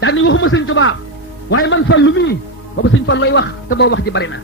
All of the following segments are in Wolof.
daal ni waxuma sëñ Tuubaa waaye man Fallu mii boobu sëñ Fallu lay wax te boobu wax ji bari na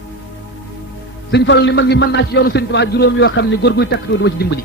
sëñ Fallu ni man mi mën naa ci yoonu sëñ Tuubaa juróom yoo xam ne góor guy takk du ma ci dimbali.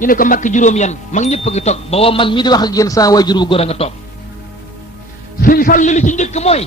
ñu ne ko Mbàkke juróom yan mag ñëpp a ngi toog booba man mii di wax ak yéen saa waay juróom góor a nga toog sëñ Fallu li ci njëkk mooy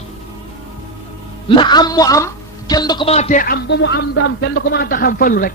na am mu am kenn du ko mën a tee am bu mu am du am kenn du ko mën a tax am Fallu rek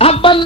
ak ban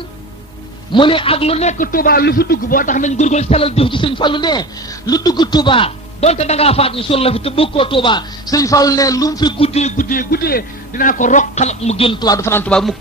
mu ne ak lu nekk Touba lu fi dugg boo tax nañ góorgóorlu selal jëf ci sëñ Fallu ne lu dugg Touba donte da ngaa faat ñu suul la fi te bokkoo Touba sëñ Fallu ne lu mu fi guddee dinaa ko roqal mu génn Touba du fanaan Touba mukk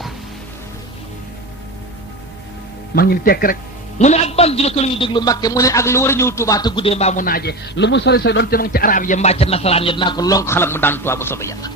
mag ñu tekk rek mu ne ak ban dina ko lu ñuy déglu Mbàkke mu ne ak lu war a ñëw Touba te guddee mbaa mu naaje lu mu sori sori doon te ma ngi ci arab ya mbaa ca nasaraan ya dinaa ko lonk xalam mu daan Touba ba soobee yàlla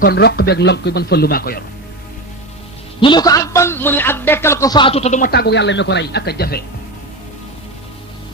kon roq beeg lonk bi man Fallu maa ko yor ñu ne ko ak ban mu ne ak dekkal ko faatu te du ma tàggu yàlla mi ko rey ak a jafe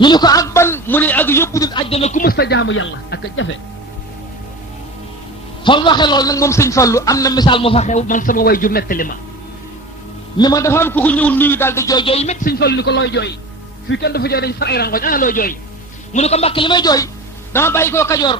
ñu ne ko ak ban mu ne ak yóbbu nit àjjana ku mës ta jaamu yàlla ak a jafe fa mu waxee loolu nag moom sëñ Fallu am na misaal mu fa xew man sama way ju nettali ma ni ma dafa am ku ko ñëw nuyu daal di jooy jooy métti sëñ Fallu ni ko looy jooy fii kenn dafa jooy dañ fa ay rangoñ ana looy jooy mu ne ko Mbàkke li may jooy dama bàyyi koo Kajoor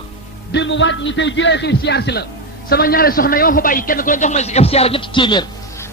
démb waaj ni tey jiray xëy siyaar si la sama ñaari soxna yoo fa bàyyi kenn ko jox ma si ab siyaar ñetti téeméer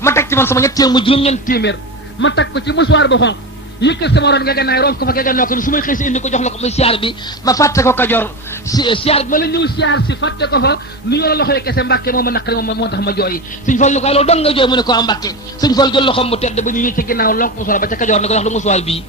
ma teg ci man sama ñetti téeméer mu juróom-ñeent téeméer ma teg ko ci musuwaar bu xonq yëkkal sama ron nga gannaay roof ko fa nga gannaaw ko ni su may xëy si indi ko jox la ko muy siyaar bi ma fàtte ko Kajoor siyaar bi ma la ñëw siyaar si fàtte ko fa nu ñu la loxoy kese Mbàkke moo ma naqari moom moo tax ma jooyi sëñ Fallu ko loolu dong nga jooy mu ne ko am Mbàkke sëñ Fallu jël loxoom mu tedd ba ñu ci ginnaaw lonk musuwaar ba ca Kajoor ne ko wax lu musuwaar bii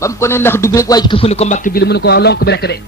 ba mu ko ne ndax du bi rek waaye ci ko fu ni ko Mbàkke bi la mu ne ko waaw lonk bi rek de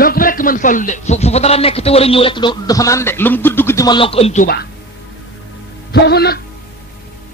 lonk bi rek man Fallu de foofu dara nekk te war a ñëw rek dafa naan de lu mu guddi ma lonk ën Tuuba foofu nag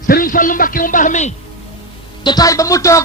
sëriñ Fallu Mbàkke mu baax mi jotaay ba mu toog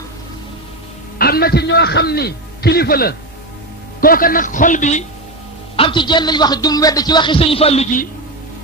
am na ci ñoo xam ni kilifa la kooka nag xol bi am ci jenn wax jum wedd ci waxi sëñ Fallu ji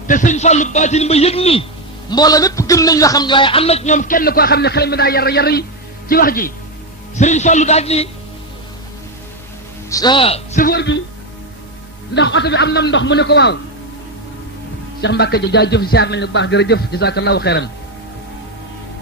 te sëñ Fallu baatin ba yëg ni mbooloo mépp gëm nañ la xam waaye am na ci ñoom kenn koo xam ne xel mi daa yar yi ci wax ji sëriñ Fallu daal ni chauffeur bi ndax oto bi am na ndox mu ne ko waaw Cheikh Mbàkke ja jaajëf siyaar nañu bu baax jërëjëf jazakallahu xeyran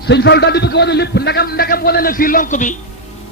sëñ Fallu daal di bëgg wane lépp ndagam wane na fii lonk bi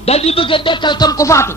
daal di bëgg a dekkal tam ko faatu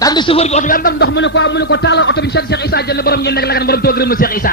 daal di chauffeur bi oto bi am na ndox mu ne ko waaw mu ne ko taalal oto bi Cheikh Issa Diène borom ngeen nekk la borom toog rëm na Cheikh Issa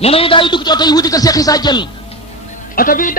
ñeneen ñi daal di dugg ci oto yi wuti ko Cheikh Issa Diène oto bi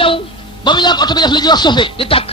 daw ba mu yàgg oto bi def li ñuy wax sofe di tàkk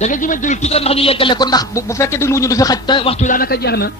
da nga jëmee déglu tuuti ndax ñu yeggale ko ndax bu fekkee dégluwuñu du fi xaj te waxtu bi daanaka jeex na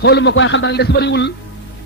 xooluma ko waaye xam daal des bariwul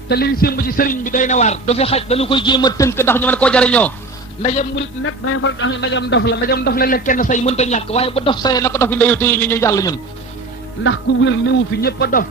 te liñ sémb ci sëriñ bi day na waar du fi xaj dañu koy jéem a tënk ndax ñu mën koo jariñoo ndajam murit nag dangeen fa tax ndajam dof la lekk kenn say mënta ñàkk waaye ba dof sayee na ko dof yi ndeyu te yi ñu jàll ñun ndax ku wér néewu fi ñëpp a dof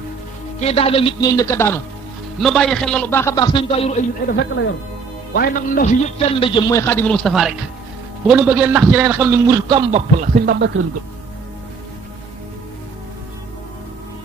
kii daaneel nit ñi njëkk a daanu no bàyyi xel loolu baax a baax sëñ ko yoru ay nit ay dof fekk la yor waaye nag ndof yi yëpp fenn la jëm mooy Xaadimul Mustafaa rek boo nu bëggee nax ci leen xam ne murit ko am bopp la sëñ Bamba kërën gëm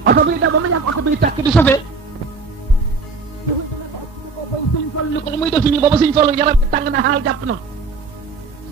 oto bi daw ba ma yàgg oto bi tàkk di sofee sëñ Fallu ni ko muy def nii booba sëñ Fallu yaram bi tàng na xaal jàpp na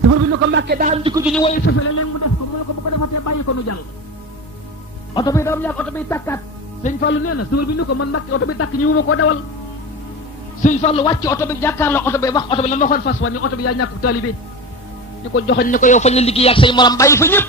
safar bi ni ko Mbàkke daa am jikko ju ñu woye sofe la léegi mu def ko mu ne ko bu ko defatee bàyyi ko nu jàll oto bi daw yàgg oto bi tàkkaat sëñ Fallu nee na safar bi ni ko man Mbàkke oto bi tàkk ñu wuma koo dawal sëñ Fallu wàcc oto bi jàkkaarloo oto bi wax oto bi la ma waxoon fas wa ni oto bi yaa ñàkk taalibe ñu ko joxoñ ni ko yow fañ la liggéey ak say morom bàyyi fa ñëpp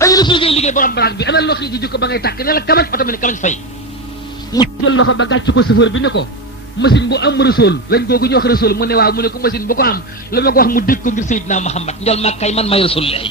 añu la fi liggéey borom baraag bi ana loxo yi di jikko ba ngay tàkk ne la kamaj oto bi ne kamaj fay mu jël loxo ba gàcc ko chauffeur bi ne ko machine bu am rasool lañ googu ñu wax rasool mu ne waaw mu ne ko machine bu ko am la ma ko wax mu dégg ko ngir Seydina Muhammad njol mag kay man may rasool lay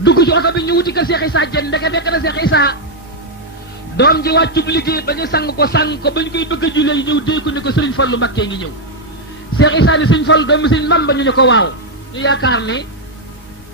dugg ci oto bi ñu wuti ko Cheikh Issa Diène ndeke fekk na Cheikh Issa doom ji wàccub liggéey ba ñu sang ko ba ñu koy bëgg a jullee ñëw dee ko ne ko Sëriñ Fallu Mbakke ngi ñëw Cheikh Issa ni Sëriñ Fallu doomu Sëriñ man ba ñu ne ko waaw ñu yaakaar ne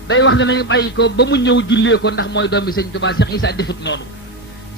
day wax ne nañu bàyyi ko ba mu ñëw jullee ko ndax mooy doomi Sëriñ Tuubaa Cheikh Issa defut noonu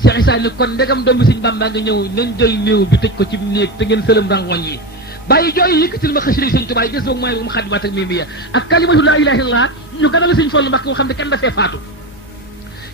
Cheikh Issa ni kon ndegam doomi Sëriñ Bamba nga ñëw nañ jël néew bi tëj ko ci néeg te ngeen sëlëm rangoñ yi bàyyi jooy yëkkatil ma xasida Sëriñ Tuubaa yi gis boog mooy mu xadimaat ak mimiya ak kalimatu laa ilaaha illallaah ñu ganal Sëriñ Fallu Mbakke moo xam ne kenn dafee faatu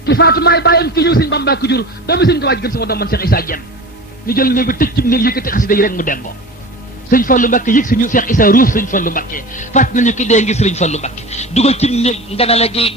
ki faatu maay bàyyam ki ñëw Sëriñ Bamba ko jur doomi Sëriñ Tuubaa ji gën sama doom man Cheikh Issa Diène ñu jël néeg bi tëj ci néeg yëkkati xasida yi rek mu dengoo Sëriñ Fallu Mbakke yëg suñu Cheikh Issa ruuf Sëriñ Fallu Mbakke fàtt nañu ki dee ngir Sëriñ Fallu Mbakke dugal ci néeg nganale gi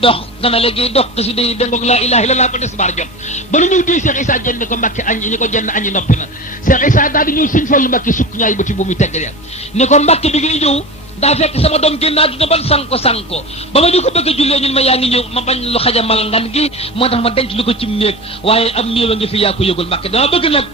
dox xasida yi dengoog laa ilaaha illallaah ba tisbaar jot ba nu ñëw dee Cheikh Issa Diène ni ko Mbakke añ ñi ko jenn añi noppi na Cheikh Issa daal di ñëw Sëriñ Fallu Mbakke sukk ñaay bëti bu muy teggal ya ni ko Mbakke bi ngay ñëw daa fekk sama doom génn àdduna ban sanko ba ma ñu ko bëgg a jullee ñun ma yaa ngi ñëw ma bañ lu xajamal ngan gi moo tax ma denc lu ko cim néeg waaye am néew a ngi fi yaa ko yëgul Mbàkke dama bëgg nag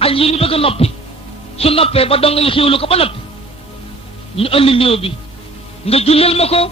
añ yi ñu bëgg a noppi su noppee ba dong yi xiwlu ko ba noppi ñu andi néew bi nga julleel ma ko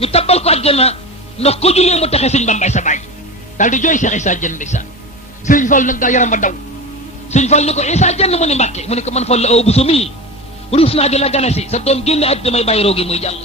ñu tabbal ko àjjana ndax ko jullee mu taxe sëñ Bambay sa baay daal di jooy Cheikh Issa Diène ndeysaan sëñ Fall nag daa yaram ba daw sëñ Fall ni ko Issa Diène mu ni Mbàkke mu ne ko man Fall la aw bu so mii ruus naa di la ganasi sa doom génn at damay bàyyi roogi muy jàll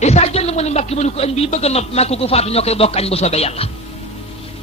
Issa Diène mu ne Mbàkke mu ne ko añ bii bëgg a nopp naa ko faatu ñoo koy bokk añ bu soobee yàlla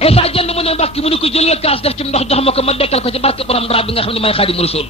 Issa Diène mu ne Mbàkke mu ne ko jëlal kaas def ci ndox jox ma ko ma dekkal ko ci barke borom rab bi nga xam ne may Xaadimu Rasuul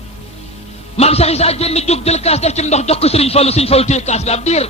maam Cheikh Issa Diène jóg jël kaas def ci ndox jox ko Sëriñ Fallu Sëriñ Fallu téye kaas bi ab diir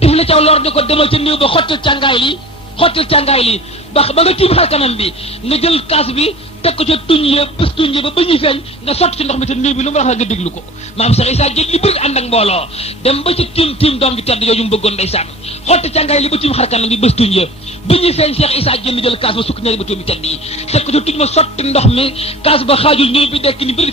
dif la caw lor di ko demal ca néew ba xottal càngaay li ba nga tiim xar kanam bi nga jël kaas bi teg ko ca tuñ ya bés tuñ ya ba ñuy feeñ nga sotti ci ndox mi te néew bi lu mu wax la nga déglu ko maam Cheikh Issa Diène li bëri ànd ak mbooloo dem ba ci tiim doom ji tedd yooyu mu bëggoon ndeysaan xotti càngaay li ba tiim xar kanam bi bés tuñ ya ba ñuy feeñ Cheikh Issa Diène jël kaas ba sukk ñaari ba tuumi tedd yi teg ko ca tuñ ma sotti ndox mi kaas ba xaajul néew bi dekk ni bëri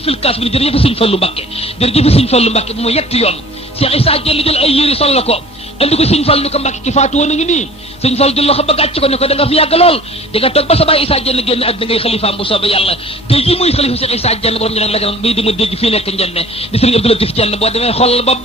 fil kaas bi ni jërëjëf Sëriñ Fallu Mbàkke bu ma yetti yoon Cheikh Issa Diène jël ay yére sol la ko andi ko Sëriñ Fallu ni ko Mbàkke ki faatu woon a ngi nii Sëriñ Fallu jël loxo ba gàcc ko ne ko da nga fi yàgg lool di nga toog ba sa baay Issa Diène génn àddina ngay xalifaam bu soobee yàlla tey jii muy xalifa Cheikh Issa Diène borom ñeneen la gën muy di ma dégg fii nekk njenne di Sëriñ Abdou Latif Diène boo demee xool ba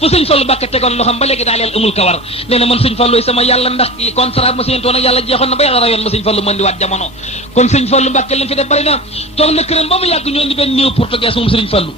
fu Sëriñ Fallu Mbàkke tegoon loxam ba léegi daal yàlla amul kawar nee na man Sëriñ Fallu sama yàlla ndax contrat ma siñentoon ak yàlla jeexoon na ba yàlla rayoon ma Sëriñ Fallu mën di waat jamono kon Sëriñ Fallu Mbàkke lim fi def bari na toog na këram ba mu yàgg ñu indi benn néew portugais moom Sëriñ Fallu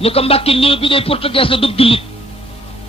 ni ko Mbàkke néew bi day portugais la dub jullit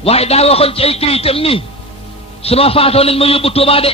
waaye daa waxoon ci ay këyitam ni su ma faatoo nañ ma yóbbu Touba de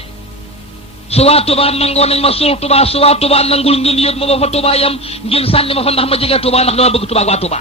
su waa Touba nangoo nañ ma suul Touba su waa Touba nangul ngeen yëpp ma ba fa Touba yam ngeen sànni ma fa ndax ma jege Touba ndax dama bëgg Touba ak waa Touba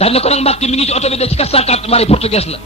daal ne ko nag Mbàkke mi ngi ci oto bi de ci 404 mari portugais la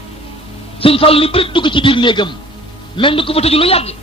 Sëñ Fallu ni bëri dugg ci biir néegam mel ni ko fa tëju lu yàgg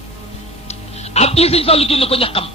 ab diir Sëñ Fallu génn ko ñaqam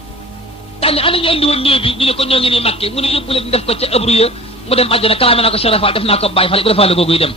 daal ne ana ñu andi woon néew bi ñu ne ko ñoo ngi nii Mbàkke mu ne yóbbu leen def ko ca ëbru ya mu dem àjjana kalaame naa ko Cheikh Rafal def naa ko Baye Fall Ibra Fall googu yi dem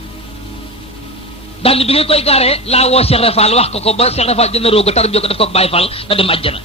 daal ni bi ngay koy gaaree laa woo Cheikh Rafal wax ko ba Cheikh Rafal jënd rooga tarbiya ko def ko Baye Fall na dem àjjana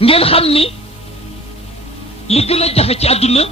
ngeen xam ni li gën a jafe ci àdduna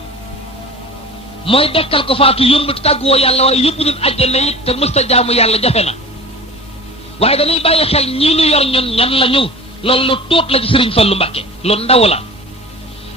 mooy dekkal ko faatu yóbbu tàgguwoo yàlla waaye yóbbu nit àjjana it te mësta jaamu yàlla jafe na waaye dañuy bàyyi xel ñii nu yor ñun ñan la ñu loolu lu tuut la ci Sëriñ Fallu Mbàkke loolu ndaw la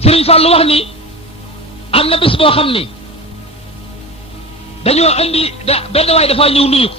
Sëriñ Fallu wax ni am na bés boo xam ni dañoo andi benn waay dafa ñëw nuyu ko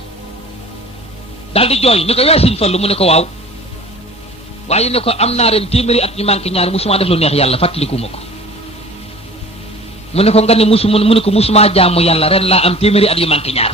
daal di jooy ni ko yaay Sëriñ Fallu mu ne ko waaw waaye ne ko am naa ren téeméeri at ñu manqué ñaar musuma def lu neex yàlla fàttaliku ma ko mu ne ko nga ne mu ne ko musuma jaamu yàlla ren laa am téeméeri at yu manqué ñaar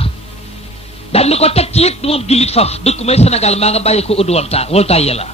daal ni ko teg ci it du moom jullit faf dëkk may Sénégal maa nga bàyyi ko ëdd woltaay yàlla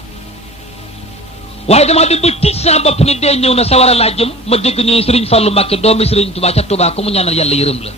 waaye damaa dem ba tiit sama bopp ni dee ñëw na sawara laa jëm ma dégg ñu Sëriñ Fallu Mbàkke doomi Sëriñ Tuubaa ca Tuubaa ko mu ñaanal yàlla yërëm la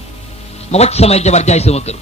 ma wàcc samay jabar jaay sama kër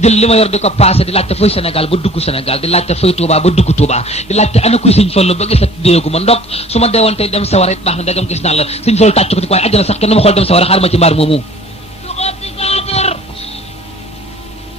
jël li ma yor di ko passé di laajte fay Sénégal ba dugg Sénégal di laajte fay Touba ba dugg Touba di laajte ana kuy Sëriñ Fallu ba gisat déegu ma ndokk su ma deewoon tey dem sawara it baax na ndegam gis naa la Sëriñ Fallu tàcc ko ni waaye àjjana sax kenn ma xool dem sawara xaar ma ci mbaar moomu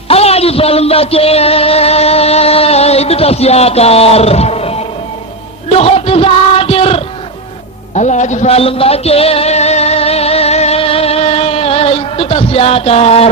Alaaji Fallu Mbàkke du tas yaakaar du xotti saatir Alaaji Fallu Mbàkke du tas yaakaar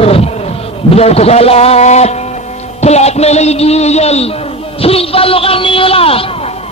du doon ko laaj ku laaj ne la jiijal Sëriñ Fallu xam ni la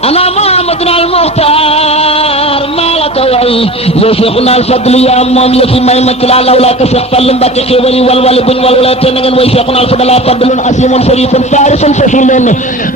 ana Muhammadun al Muxtaar maa la ko way yow Seexuna al Fadlu yaa moom yëfi may ma ci laa lawlaa ko Seex Fallu Mbàkke xéewali walwali buñ walwala te na ngeen way Seexuna al Fadlu fadlun asimun sarifun faarisun fasilun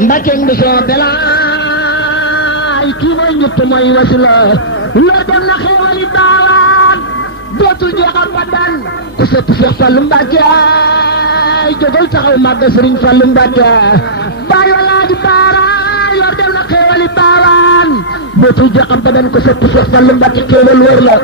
Mbàkke ngi soo belaay kii mooy ñett mooy wasila loo dem na xéewali baawaan dootul jeexal ba dan ku sëpp Seex Fallu Mbàkke ay jógal taxaw màgg Sëriñ Fallu Mbàkke baay walaa di baara yor dem na xéewali baawaan dootul jeexal ba dan ku sëpp Seex Fallu Mbàkke xéewal wër la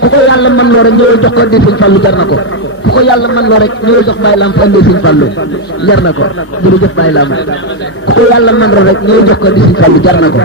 ku ko yàlla mën loo rek ñëwal jox ko di Sëriñ Fallu jar na ko ku ko yàlla mën loo rek ñëwal jox Baay Lam fa andi Sëriñ Fallu jar na ko jërëjëf Baay Lam ku ko yàlla mën loo rek ñëwal jox ko di Sëriñ Fallu jar na ko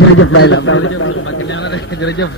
jërëjëf Baay Lam jërëjëf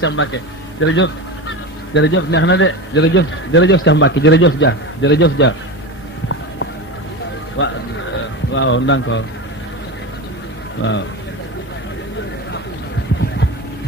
Cheikh Mbacke jërëjëf jërëjëf neex na de jërëjëf Cheikh Mbacke jërëjëf Dia jërëjëf Dia waaw ndànk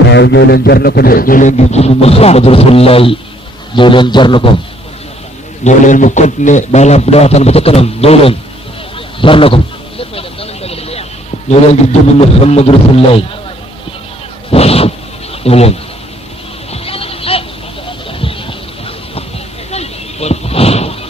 waaw ñoo leen jar na ko de ñoo leen di jund Muhammadu Rasulullah ñoo leen jar na ko ñëw leen mu continuer bàyyi lamp da waxtaan ba ca kanam ñëw leen far na ko ñëw leen ngir jëmmi Muhammadu Rasulullah ñëw leen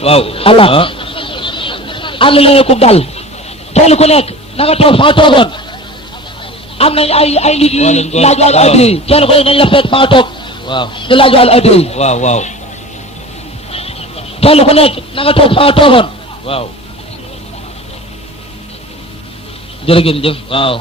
waaw Allah ànd leen ku dal kenn ku nekk na nga toog fa nga toogoon am nañ ay nit yu laaj wàllu addi yi kenn ku nekk nañ la fekk fa nga toog waaw di laaj wàllu addi yi waaw waaw kenn ku nekk na nga toog fa nga toogoon waaw jërë ngeen jëf waaw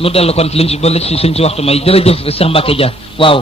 nu dellu kon liñ ci ba li suñ ci waxtu may jërëjëf Cheikh Mbacke Dia waaw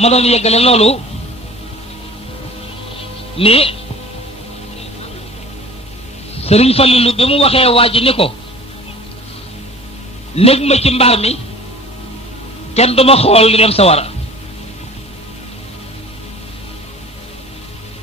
ma doon yeggale loolu ni Sëriñ Fallilu bi mu waxee waa ji ni ko néeg ma ci mbaar mi kenn duma xool li dem sa wara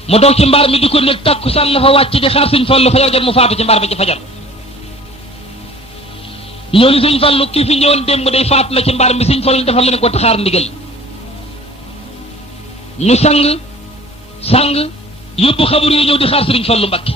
mu doog ci mbaar mi di ko nekk takkusaan la fa wàcc di xaar Sëriñ Fallu fajar jot mu faatu ci mbaar mi ci fajar ñëw ni Sëriñ Fallu ki fi ñëwoon démb day faatu na ci mbaar mi Sëriñ Fallu defal leen ko taxaar ndigal ñu sang yóbbu xabar yi ñëw di xaar Sëriñ Fallu Mbakke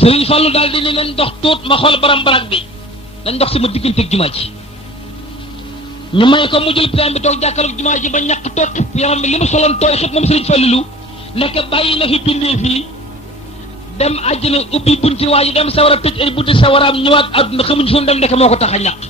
Sëriñ Fallu daal di ne leen dox tuut ma xool baram barak bi dañ dox sama diggante ak jumaa ji ñu may ko mu jël pitaan bi toog jàkkaarloog jumaa ji ba ñàkk toog xib yaram mi li mu soloon tooy xib moom Sëriñ Fallilu nekk bàyyi na fi bindee fii dem àjjana ubbi bunti waa ji dem sawara tëj ay bunti sawaraam ñëwaat àdduna xamuñ fu mu dem nekk moo ko tax a ñàkk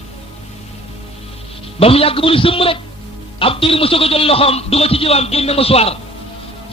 ba mu yàgg bu ni sëmm rek ab diir mu soog a jël loxoom dugal ci jiwaam génne musuwaar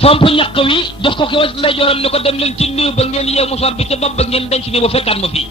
fomp ñàkk wi jox ko ki wa ndeyjooram ni ko dem leen ci néew ba ngeen yeew musuwaar bi ca bopp ba ngeen denc néew ba fekkaat ma fii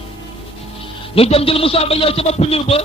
ñu dem jël musuwaar ba yeew ca bopp néew ba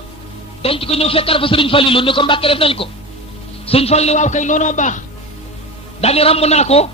denc ko ñëw fekkaat fa Sëriñ Fallilu ni ko Mbàkke def nañ ko Sëriñ Fallilu waaw kay noonu baax daani ràmm naa ko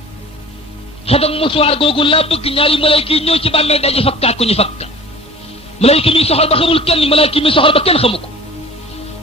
xet ak musuwaar googu laa bëgg ñaari malayka yi ñëw ci bàmmeel daje fakkaat ko ñu fakka malayka mi soxal ba xamul kenn malayka mi soxal ba kenn xamu ko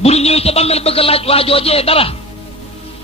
bu ñu ñëwee ca bàmmeel bëgg a laaj waa joojee dara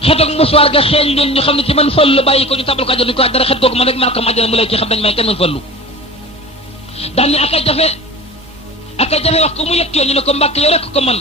xet ak musuwaar ga xeeñ leen ñu xam ne ci man Fallu bàyyi ko ñu tabal ko àjjana ni ko dara xet googu man rek maa ko àjjana malayka xam dañ may kenn man Fallu daani ak a jafe wax ko mu yëg yoon ñu ne ko Mbàkke yow rek ko man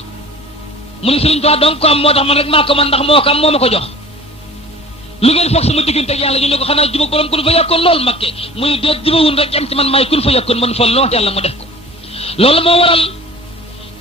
mu ne Sëriñ Tuubaa donc ko am moo tax man rek maa ko man ndax moo ko am moo ma ko jox lu ngeen foog sama diggante ak yàlla ñu ne ko xanaa jubag borom kun fa yàkkoon loolu Mbàkke muy déet jubawun rek am ci man maay kun fa yàkkoon man Fallu wax yàlla mu def ko loolu moo waral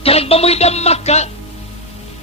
keroog ba muy dem Makka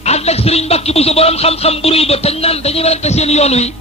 ànd ak Sëriñ Mbàkke bu sa borom xam-xam bu rëy ba tañ naan dañuy werante seen yoon wi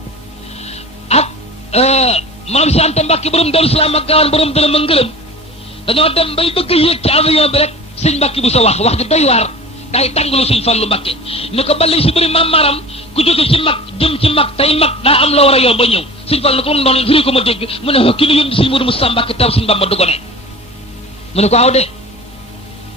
ak maam si Anta Mbàkke borom Daaru Salaam ak Gaawaan borom dërëm ak ngërëm dañoo dem bay bëgg a yéeg ci avion bi rek Sëriñ Mbàkke bu sa wax ju doy waar daay tàngalu Sëriñ Fallu Mbàkke ni ko balay si bëri maam maaram ku jóge ci mag jëm ci mag tey mag daa am loo war a yor ba ñëw Sëriñ Fallu ne ko mu doon firi ko ma dégg mu ne ki nu yónni Sëriñ Moodu Musaa Mbàkke taw Sëriñ Bamba du gone mu ne ko aw de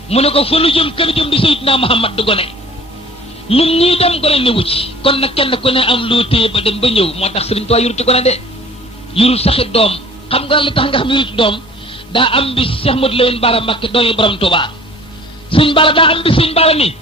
mu ne ko fa lu jëm kën jëm di Seydina Muhammad du gone ñun ñii dem gone newu ci kon nag kenn ku ne am loo téye ba dem ba ñëw moo tax Sëriñ Tuubaa yuruti gone de yurut saxi doom xam nga li tax nga xam yuruti doom daa am bi Cheikh Modou Lamine Bara Mbàkke doomi borom Tuubaa Sëriñ Bara daa am bi Sëriñ Bara ni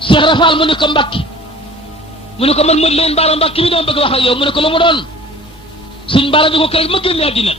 Cheikh Rafal mu ne ko Mbàkke mu ne ko man Modou Lamine Bara Mbàkke mi doon bëgg wax ak yow mu ne ko lu mu doon Sëriñ Bara ni ko keroog ma génne àddina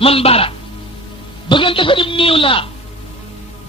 man Bara ba ngeen defee ni néew laa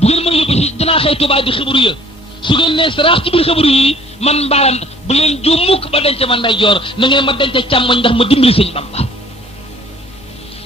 bu ngeen ma yóbbu ci dinaa xëy Tuubaa di xabaru ya su ngeen nee saraax ci biir xabaru yi man Bara bu leen juum mukk ba denc ma ndeyjoor na ngeen ma denc càmmoñ ndax ma dimbali Sëriñ Bamba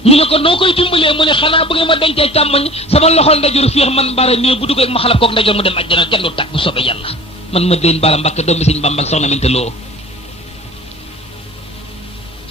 ñu ne ko noo koy dimbalee mu ne xanaa bu ngeen ma dencee càmmoñ sama loxol ndeyjoor féex man Bara néew bu duggee ak ma xalab kook ndeyjoor mu dem àjjana kenn du tàkk bu soobee yàlla man Modou Lamine Bara Mbàkke doomi Sëriñ Bamba ak soxna Minta Lo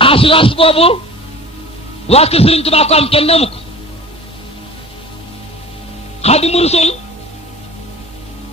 assurance boobu waa kër Sëriñ Tuubaa ko am kenn amu ko Xaadimu Rasuul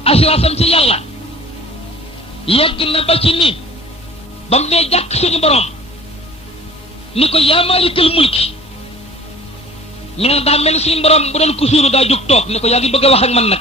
assurance am ci yàlla yegg na ba ci ni ba mu nee jàkk suñu borom ni ko yaa maalikal mulki nee na daa mel suñu borom bu doon ko suuru daa jóg toog ni ko yaa ngi bëgg a wax ak man nag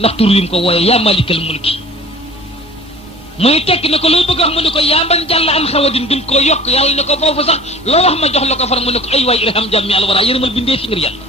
ndax tur wi mu ko wooye yaa maalikal mulki muy tekk ne ko looy bëgg a wax mu ne ko yaa man jàll an xawadin gën koo yokk yàlla ne ko foofu sax loo wax ma jox la ko far mu ne ko ay waay irham jàmm mi alwara yërëmal bindee fi ngir yàlla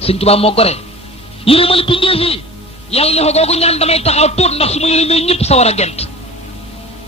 Sëriñ Tuubaa moo gore yërëmal bindee fii yàlla ne ko googu ñaan damay taxaw tuut ndax su ma yërëmee ñëpp sa war a gent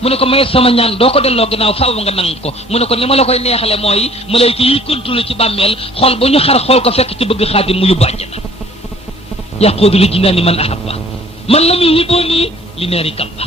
mu ne ko may sama ñaan doo ko delloo ginnaaw faaw nga nang ko mu ne ko ni ma la koy neexale mooy malayka yi contrôlé ci bàmmeel xool bu ñu xar xool ko fekk ci bëgg xaatim mu yóbbu àjjana yaquudu li jinaani man ahabba man lam yuhibbuuni li naari kalba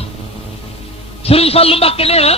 Sëriñ Fallu Mbàkke nee na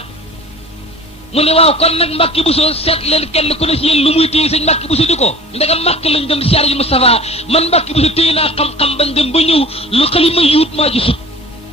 mu ne waaw kon nag Mbàkke Buso seet leen kenn ku ne ci yéen lu muy téye sëñ Mbàkke Buso di ko ndegam Mbàkke lañ dem siyaar yi Moustapha man Mbàkke Buso téye naa xam-xam bañ dem ba ñëw lu xalima yuut maa ji sut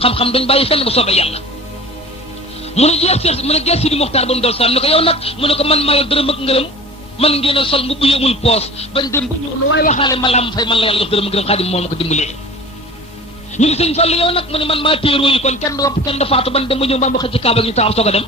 xam-xam dañ bàyyi fenn bu soobee yàlla mu ne jeex mu ne gees si di Muxtaar ba mu doon sam ne ko yow nag mu ne ko man maa yor dërëm ak ngërëm man ngeen a sol mbubb yu amul poos bañ dem ba ñëw lu waaye waxaale ma lam fay man la yàlla jox dërëm ak ngërëm Xaadim moo ma ko dimbalee ñu ne sëñ Fallu yow nag mu ne man maa téeroo yi kon kenn wopp kenn faatu ban dem ba ñëw maa ma xëcc kaaba gi ñu taxaw soog a dem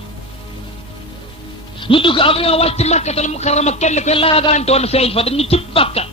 ñu dugg avion wàcc Makkatal Mukarrama kenn koy laa garanti woon feeñ fa dañu cib Makka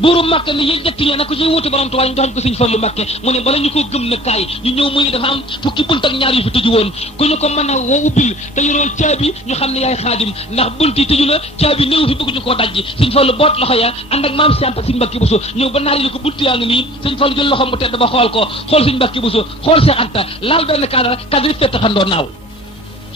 buuru Makka ni yéen ñett ñi nag ko ci wuti borom Tuubaa ñu joxañ ko sëñ Fallu Mbàkke mu ne bala ñu ko gëm na kaay ñu ñëw mu ne dafa am fukki bunt ak ñaar yu fi tëju woon ku ñu ko mën a woo ubbil te yoroo caabi ñu xam ne yaay Xaadim ndax bunt yi tëju na caabi néew fi bëgg ñu koo dajji sëñ Fallu boot loxo ya ànd ak maam Cheikh ak sëñ Mbàkke Buso ñëw ba naar yi ko bunt yaa ngi nii sëñ Fallu jël loxom bu tedd ba xool ko xool sëñ Mbàkke Buso xool Cheikh Anta laal benn cadre cadre fett xandoo naaw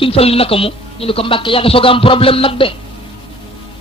sëñ Fallu naka mu ñu ne ko Mbàkke yaa nga soog a am problème nag de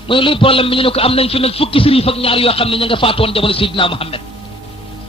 mu ne luy problème bi ñu ne ko am nañ fi nag fukki sërif ak ñaar yoo xam ne ña nga faatoon jamono Seydina Muhammad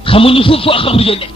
xamuñu fu xabru ya nekk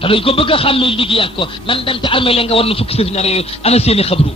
te dañ ko bëgg a xàmmee liggéeyaat ko nan dem ca armée la nga war na fukki sërif ñaar yooyu ana seeni xabru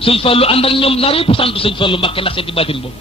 sëñ Fallu ànd ak ñoom naar yëpp sant sëñ Fallu Mbàkke ndax seeti baatin boobu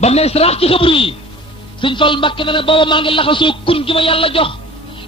ba mu ne saraax ci xabru yi sëñ Fallu Mbàkke ne ne booba maa ngi laxasoo kun gi ma yàlla jox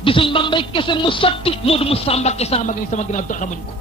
di sëñ Bambay kese mu sotti Moodu Musaa Mbàkke sama mag ni sama ginnaaw te xamuñ ko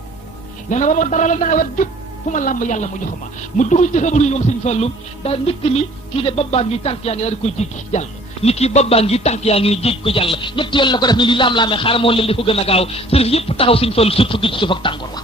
nee na booba dara la naa wat jub fu ma làmb yàlla mu jox ma mu dugg ci xabaru yi moom sëñ Fallu daal njëkk ni kii de bobbaa ngi tànk yaa ngi daal di koy jéggi jàll ni kii bobbaa ngi tànk yaa ngi ni jéggi ko jàll ñett yoon la ko def ni lii laam-laamee xaaral moo leen di ko gën a gaaw sërif yëpp taxaw sëñ Fallu suuf fëgg ci suuf ak tàngoor wax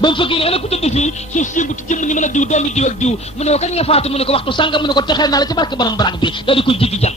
ba mu fëggee ne ana ko tëdd fii suuf si yëngutu jëmm ni mën a diw doomi diw ak diw mu ne ko kañ nga faatu mu ne ko waxtu sànga mu ne ko texee naa la ci barke borom barak bi daal di koy jéggi jàll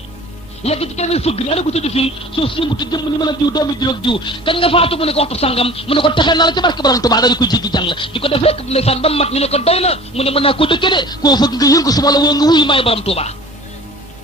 yegg ci kenn fëgg ni ana ko tëdd fii suuf si yëngutu jëmm ni mën a diw doomi diw ak diw kañ nga faatu mu ne ko waxtu sàngam mu ne ko texee naa la ci barke borom Tuubaa daal di koy jéggi jàll di ko def rek ndeysaan ba mu mat ñu ne ko doy na mu ne mën naa ko dëkke de koo fëgg nga yëngu su ma la woo nga wuyu maay borom Tuubaa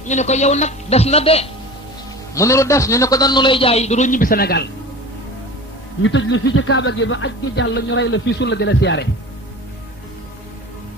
ñu ne ko yow nag des na de mu ne lu des ñu ne ko dan nu lay jaay doo ñibbi Sénégal ñu tëj la fii ci Kaaba gi ba aj gi jàll ñu rey la fii sulla di la siyaare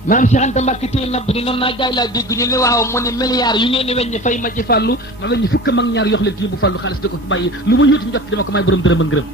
maam Cheikh Anta Mbàkke téye nabb ni noonu naa jaay laa dégg ñu ne waaw mu ne milliards yu ngeen di weññi fay ma ci Fallu ma weññi fukk mag ñaar yox leen ci bu Fallu xaalis di ko fi bàyyi lu ma yóoti njot dama ko may borom dërëm ak ngërëm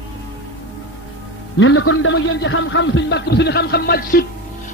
ñun ne kon dama yéen ci xam-xam sëñ Mbàkke bu suñu xam-xam màcc sut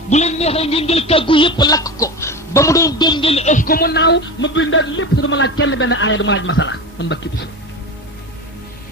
bu leen neexee ngeen jël kàggu yëpp lakk ko ba mu doon doom ngeen ef ko mu naaw ma bindaat lépp te dama laaj kenn benn aaya dama laaj masala man Mbàkke bi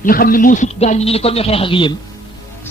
ñu xam ne moo sut gaañ ñu ni kon ñu xeex ak yéen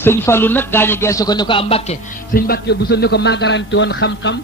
sëñ Fallu nag gaañu geesu ko ne ko am Mbàkke sëñ Mbàkke bu so ne ko maa garanti woon xam-xam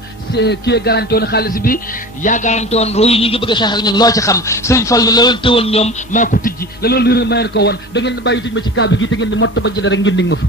kii garanti woon xaalis bi yaa garanti woon royu ñu ngi bëgg a xeex ak ñun loo ci xam sëñ Fallu la leen tëwoon ñoom maa ko tijji la loolu lëre maa leen ko woon da ngeen di bàyyi tëj ma ci kaaba gi te ngeen di mott ba ji rek ngeen dig ma fa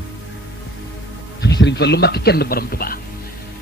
sëñ Fallu Mbàkke kenn borom Tuubaa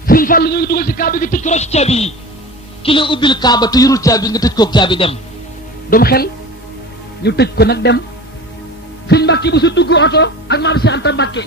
sëñ Fallu ñu ngi dugal ci kaaba gi tëj ko roc caabi yi ki la ubbil kaaba te yorul caabi nga tëj koog caabi dem doomu xel ñu tëj ko nag dem sëñ Mbàkke bu su dugg oto ak maam Cheikh Anta Mbàkke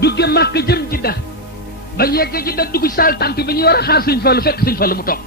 dugge Màkka jëm Jidda ba yeggee Jidda dugg ci saal tànt bi ñuy war a xaar sëñ Fallu fekk sëñ Fallu mu toog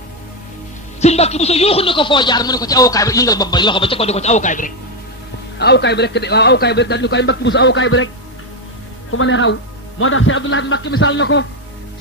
sëñ Mbàkke bu su yuuxu ne ko foo jaar mu ne ko ci awukaay bi yëngal bopp ba loxo ba ca ko di ko ci awukaay bi rek awukaay bi rek de waaw awukaay bi rek daal ñu koy Mbàkke bu su awukaay bi rek fu ma ne xaw moo tax Cheikh Abdoulaye Mbàkke misaal na ko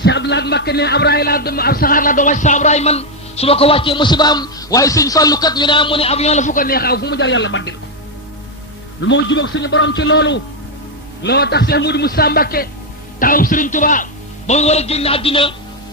Cheikh Abdoulaye Mbàkke ne abraay laa dem ab saxaar laa doon wàcc sa abraay man su ma ko wàccee musibaam waaye sëñ Fallu kat ñu ne mu ne avion la fu ko neex aw fu mu jaar yàlla baddil ko lu moo jubóog suñu borom ci loolu loo tax Cheikh Moodu Musaa Mbàkke taawub Sëriñ Tuubaa ba mu war a génn àddina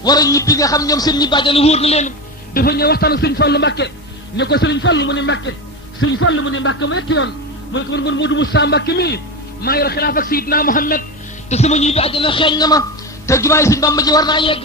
war a ñibbi nga xam ñoom seen ñibbi àjjana wóor na leen dafa ñëw waxtaan ak sëñ Fallu Mbàkke ne ko sëriñ Fallu mu ne Mbàkke sëriñ Fallu mu ne Mbàkke mu yetti yoon mu ne ko man Moodu Musaa Mbàkke mii maa yor xilaaf ak Seydina Muhammad te sama ñibbi àjjana xeeñ na ma te jumaay sëñ Bamba ji war naa yegg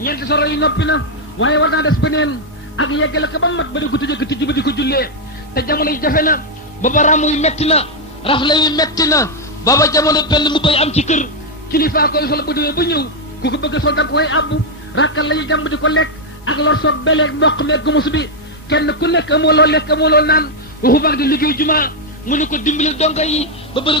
ñeenti soro yi noppi na waaye war naa des beneen ak yegg la ko ba mat ba di ko tëjee ko tijji ba di ko jullee te jamono yi jafe na booba raamu yi metti na rafle yi metti na booba jamono benn mu bay am ci kër kilifaa koy sol bu demee ba ñëw ku ko bëgg a sol da koy abbu rakkal la yi jàmb di ko lekk ak lor soog beleeg mboq meeg gumus bi kenn ku nekk amoo loo lekk amoo loo naan waxu baax di liggéey jumaa mu ne ko dimbali donga yi ba bëri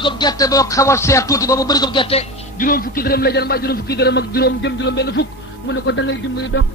ko gerte boo xaw a seer tuuti ba bëri ko gerte juróom fukki dërëm la jar mbaa juróom fukki dërëm ak juróom benn fukk mu ne ko da ngay dimbali dong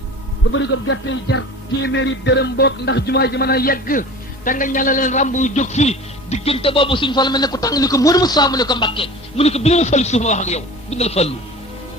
ba bëri ko gerte yi jar téeméeri dërëm boog ndax jumaa ji mën a yegg te nga ñala leen ramb yu jóg fii diggante boobu suñ Fallu mel ne ko tàng ni ko Moodu Musaa mu ne ko Mbàkke mu ne ko bindal Fallu suuf ma wax ak yow bindal Fallu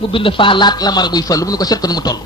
mu bind faa laat la mar buy Fallu mu ne ko seet ko nu mu toll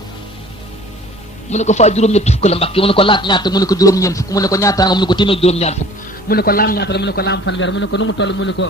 mu ne ko faa juróom-ñett fukk la Mbàkke mu ne ko laat ñaata mu ne ko juróom-ñeent fukk mu ne ko ñaata nga mu ne ko téeméer juróom-ñaar fukk mu ne ko laam ñaata la mu ne ko laam fanweer mu ne ko nu mu toll mu ne ko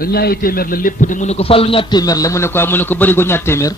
ñaari téeméer la lépp de mu ne ko Fallu ñaar téeméer la mu ne ko mu ne ko bëri ko ñaar téeméer.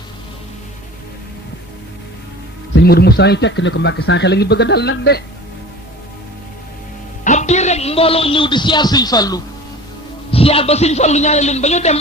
sëñ Modou Moussa yi tekk ne ko Mbàkke sànq la ngi bëgg a dal nag de. ab diir rek mbooloo ñëw di siyaar sëñ Fallu siyaar ba sëñ Fallu ñaare leen ba ñu dem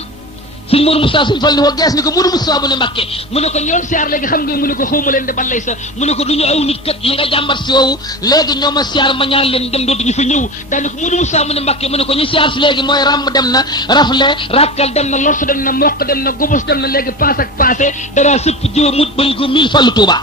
sëñ Modou Moussa sëñ Fallu ni ko gees ni ko Modou Moussa mu ne Mbàkke mu ne ko ñoom siyaar léegi xam nga mu ne ko xawma leen de ban lay sa mu ne ko du ñu aw nit kat li nga jàmbat si woowu léegi ñoom a siyaar ma ñaan leen dem dootuñu fa ñëw daane ko Modou Moussa mu ne Mbàkke mu ne ko ñu siyaar si léegi mooy ràmm dem na rafle rakkal dem na lors dem na mokk dem na gobos dem na léegi paas ak paase dara sëpp jiwa mut bañ ko 1000 Fallu Touba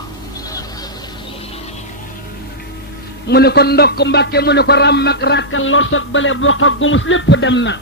mu ne ko ndokk Mbàkke mu ne ko ràmm ak rakkal lors ak bale bokk ak gumus lépp dem na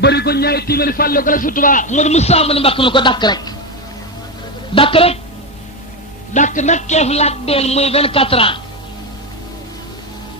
bëri ko ñaari téeméeri Fallu ko la fi Touba Modou Moussa mu ne Mbàkke mu ne ko dakk rek dakk nag keef laak deel muy 24 ans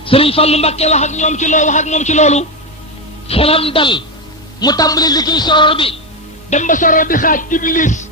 Sëriñ Fallu Mbàkke wax ak ñoom ci loo wax ak moom ci loolu xelam dal mu tàmbali liggéey soror bi dem ba soror bi xaaj Iblis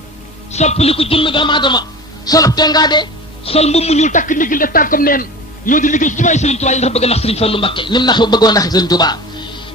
soppali ko jëmmi doomu aadama sol tengaade sol mbubb mu ñuul takk ndigil def tànkam neen ñoo di liggéey ci jumaay Sëriñ Touba yi ndax bëgg nax Sëriñ Fallu Mbàkke ni mu nax bëggoon nax Sëriñ Touba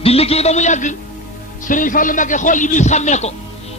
di liggéey ba mu yàgg Sëriñ Fallu Mbàkke xool Iblis xàmmee ko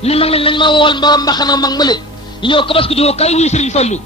ni mag nañ ma wool mborom mbaxana mag mële ñëw kabas ko di woo kay wuy Sëriñ Fallu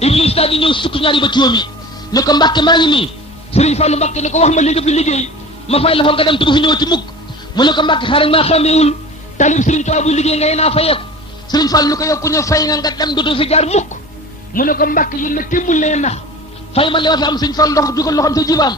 Iblis daal di ñëw sukk ñaari ba tuwam yi ne ko Mbàkke maa ngi nii Sëriñ Fallu Mbàkke ne ko wax ma li nga fi liggéey ma fay la fa nga dem te bu fi ñëwati mukk mu ne ko Mbàkke xaaral maa xàmmeewul talib Sëriñ Touba buy liggéey ngay naa fayeeku Sëriñ Fallu ni ko yokku ñëw fay nga dem dootu fi jaar mukk mu ne ko Mbàkke yéen nag timmul leen nax fay ma li ma fi am Sëriñ Fallu ndox dugal loxam sa jibaam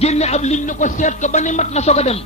génne ab lim ne ko seet ko ba ne mat na soog a dem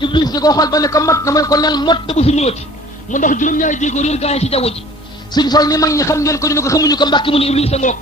Iblis di ko xool ba ne ko mat na mu ne ko nel mot te bu fi ñëwati mu ndox juróom-ñaari jéego réer gaa yi ci jaww ji Sëriñ Fallu ni mag ñi xam ngeen ko ñu ne ko xamuñu ko Mbàkke mu ne Iblis a ngoog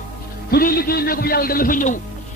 fu ñuy liggéey ne ko yàlla dana fa ñëw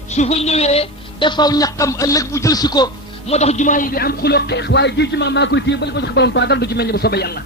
su fa ñëwee defaw ñaqam ëllëg bu jël si ko moo tax jumaa yi di am xuloo xeex waaye ji jumaa maa koy téye bali ko sax borom Tuubaa dara du ci meññ bu soobee yàlla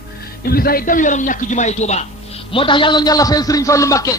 Iblis ay dem yoonam ñàkk jumaa yi Tuubaa moo tax yàlla na yàlla fayal Sëriñ Fallu Mbàkke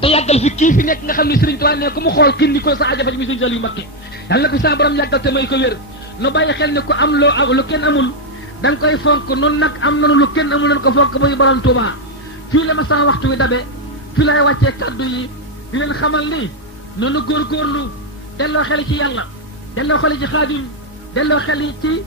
te yàggal fi kii fi nekk nga xam ne Sëriñ Tuubaa ne ko mu xool kin ni ko sa ajafa ji muy Sëriñ Fallu Mbàkke yàlla na ko sa borom yàggal te may ko wér nu bàyyi xel ne ko am loo lu kenn amul da nga koy fonk noonu nag am nanu lu kenn amul nañ ko fonk muy borom Tuubaa fii la ma sa waxtu wi dabe fii lay wàccee kaddu yi di leen xamal ni noonu góorgóorlu delloo xel ci yàlla delloo xel ci Xaadim delloo xel ci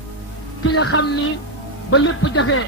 ki nga xam ni ba lépp jafee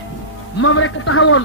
moom rek taxawoon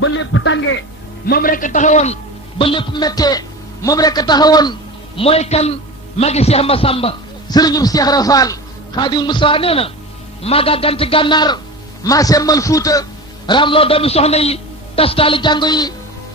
ba lépp tàngee moom rek taxawoon ba lépp méttee moom rek taxawoon mooy kan magi Cheikh Massamba sëriñub Cheikh Rafal Xaadim Moussa nee na maa gàgganti gànnaar maa semmal Fuuta raamloo doomi soxna yi tastaali jàngo yi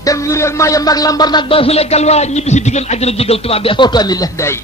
dem yu réel maa yem ak lambar nag ba file galwaa ñibbi si diggéen àjjana jégal tubaab bi afawtuani lex day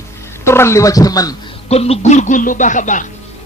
tural li wàcc fi man kon nu góorgóorlu baax a baax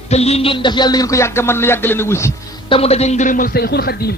te lii ngeen def yàlla na ngeen ko yàgg man na yàgg leen a wusi te mu daje ngërëmal Sayxul Xadiim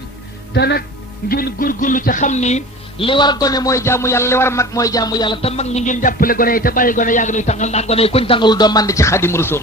te nag ngeen góorgóorlu ca xam ni li war gone mooy jaamu yàlla li war mag mooy jaamu yàlla te mag ñi ngeen jàppale gone yi te bàyyi gone yàgg nuy tàngal ndax gone yi kuñ tàngalu doo màndi ci Xaadimu Rasuul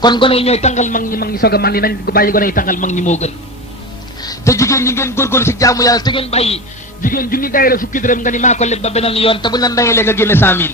kon gone yi ñooy tàngal mag ñi soog a màndi nañ bàyyi gone yi tàngal mag ñi moo gën te jigéen ñi ngeen góorgóorlu ci jaamu yàlla te ngeen bàyyi jigéen junni daayira fukki dërëm nga ni maa ko leb ba beneen yoon te buñ la ndayalee nga génne 100 000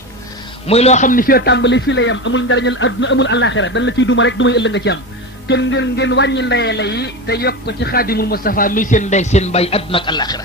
muy loo xam ne fii tàmbali fii la yam amul njariñal adduna amul àllaaxira dañ la ciy duma rek dumay ëllëg nga ci am kon ngeen wàññi ndayale yi te yokk ko ci Xaadimul Mustafa mi seen ndey seen mbay adduna ak àllaaxira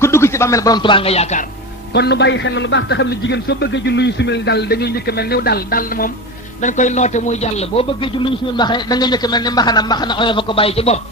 ku dugg ci bàmmeel borom Tuubaa nga yaakaar kon nu bàyyi xel lu baax te xam ne jigéen soo bëggee jullu yu sumil dal da ngay njëkk mel ni dal moom dañ koy noote muy jàll boo bëggee jullu yu sumil mbaxe da ngay njëkk mel ni mbaxana oyo fa ko bàyyi ci bopp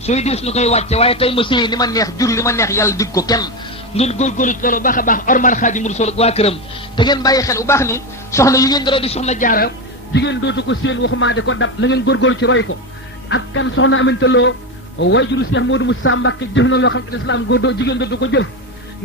sooy diis nu koy wàcce waaye tey ma séy ni ma neex jur li ma neex yàlla dig ko kenn ngeen góorgóorlu ci loolu baax a baax ormal Xaadimu Rasuul waa këram te ngeen bàyyi xel bu baax ni soxna yi ngeen dara di soxna jaara jigéen dootu ko séen waxumaa di ko dab na ngeen góorgóorlu ci roy ko ak kan soxna Aminta Lo wayjuru Cheikh Modou Moussa Mbacké jëf na loo xam ne islam góor jigéen dootu ko jëf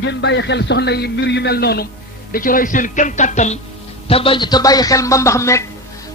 ngeen bàyyi xel soxna yi mbir yu mel noonu da ci roy seen kem kattan te bàyyi xel mbambax meeg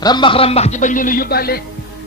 rambax ci bañ leen a yóbbaale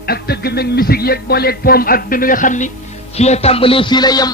ak tëgg meeg musique yeeg booleeg poom ak dina nga xam ni fii la tàmbalee fii la yem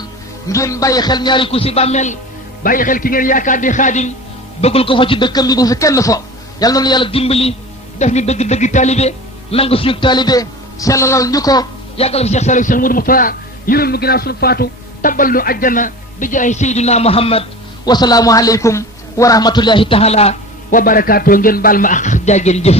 ngeen bàyyi xel ñaari ku si bàmmeel bàyyi xel ki ngeen yaakaar di Xaadim bëggul ko fa ci dëkkam bi bu fi kenn fo yàlla noonu yàlla dimbali def ñu dëgg taalibe nangu suñu taalibe sellalal ñu ko yàggal fi Cheikh Saliou Cheikh Modou Moustapha yërëm nu ginnaaw suñu faatu tabbal nu ajjana bi jaay Seydina Muhammad wasalaamu aleykum wa rahmatullahi taala wa barakaatu ngeen baal ma ak jaageen jëf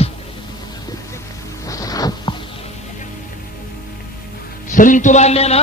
Sëriñ Tuubaa nee na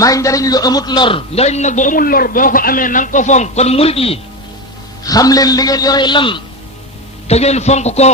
may njariñ lu amut lor njariñ nag bu amul lor boo ko amee na nga ko fonk kon murit yi xam leen li ngeen yore lan te ngeen fonk ko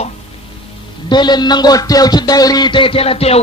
dee leen nangoo teew ci daayira yi tey teel a teew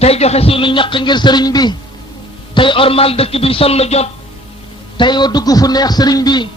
tey joxe suñu ñaq ngir sëriñ bi tey ormal dëkk bi sol lu jot tey wa dugg fu neex sëriñ bi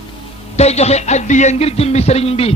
tey joxe addiya ngir jëmmi sëriñ bi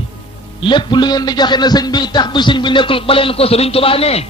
lépp lu ngeen di joxe na sëñ bi tax bu sëñ bi nekkul ba leen ko sëriñ Tuubaa ne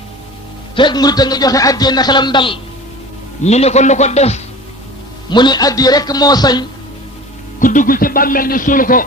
fekk murit nga joxe addiya na xelam dal ñu ne ko lu ko def mu ni addiya rek moo sañ ku dugg ci bàmmeel ni suul ko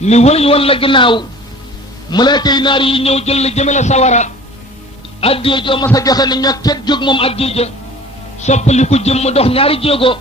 ni wëluñ woon la ginnaaw malaaka yi naar yi ñëw jël la jëmale sawara addiya joo ma sa joxe ni ñokket jóg moom addiya ja soppali ku jëm mu dox ñaari jéego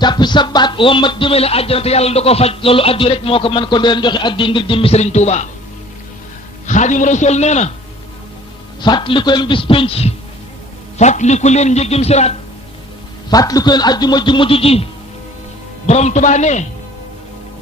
jàpp sa baat wommat jëmale àjjana te yàlla da ko faj loolu addiya rek moo ko man ko deen joxe addiya ngir jëmmi Sëriñ Tuubaa Xaadimu Rasuul nee na fàttali ko leen bis pénc fàttali ko leen njëggim siraat fàttali ko leen ajjuma ju mujj ji borom Tuubaa ne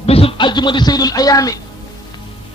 bisub ajjuma di seydul ayaami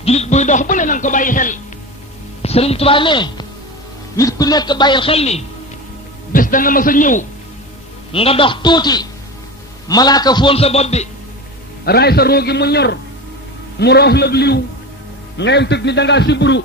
julit buy dox bu ne nanga ko bàyyi xel Sëriñ Tuubaa ne nit ku nekk bàyyil xel ni bés dana ma sa ñëw nga dox tuuti malaaka foon sa bopp bi raay sa roogi mu ñor mu roof la liw ngay tëg ni dangaa siburu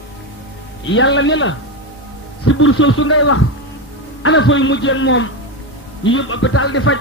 yàlla ni la siburu soosu ngay wax ana fooy mujjee moom ñu yóbbu hôpital di faj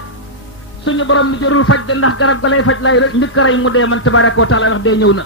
suñu borom ni jarul faj de ndax garab ga lay faj lay rek njëkk a rey mu dee man tabaaraka wa taala wax dee ñëw na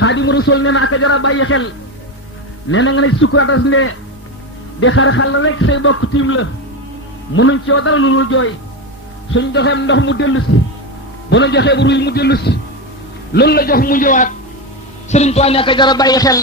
Xaadimu Rasuul nee na aka jara bàyyi xel nee na nga ne sukkuratas ndee di xar xal rek say bokk tiim la mënuñ ci yow dara lu dul jooy suñ joxeem ndox mu dellu si bu na joxee bu ruy mu dellu si loolu la jox mu ñëwaat Sëriñ Tuubaa ne aka jara bàyyi xel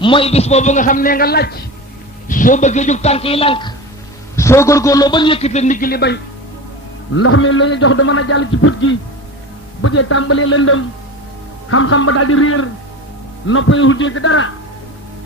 mooy bis boobu nga xam ne nga laaj soo bëggee jóg tànk yi lànk soo góorgóorloo ba ñu yëkkati ndigg li bañ ndox mi la ñu jox du mën a jàll ci put gi bëjee tàmbalee lëndëm xam-xam ba daal di réer nopp yi hu dégg dara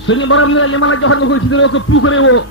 suñu borom ne li ma la joxoon nga koy ci doo ko puukare woo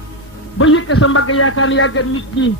ba yëkke sa mbagg yaakaar ni yàggat nit ñi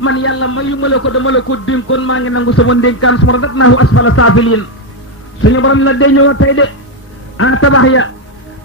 man yàlla mayu ma la ko dama la ko dénkoon maa ngi nangu sama ndénkaan suma rat naahu asfala saafiliin suñu borom ne dee ñëw tey de ana tabax ya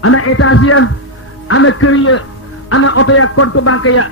ana étage ya ana kër ya ana oto ya compte banque ya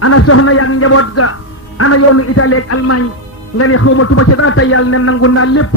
ana soxna ya ak njaboot ga ana yoonu Italie ak Allemagne nga ne xawma tuba ci dara tey yàlla ne nangu naa lépp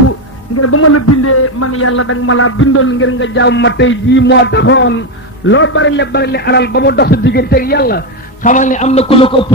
ngir ba ma la bindee man yàlla danga ma laa bindoon ngir nga jaam ma tey jii moo taxoon loo bari le alal ba mu dox sa diggante ak yàlla xamal ne am na ku la ko ëpp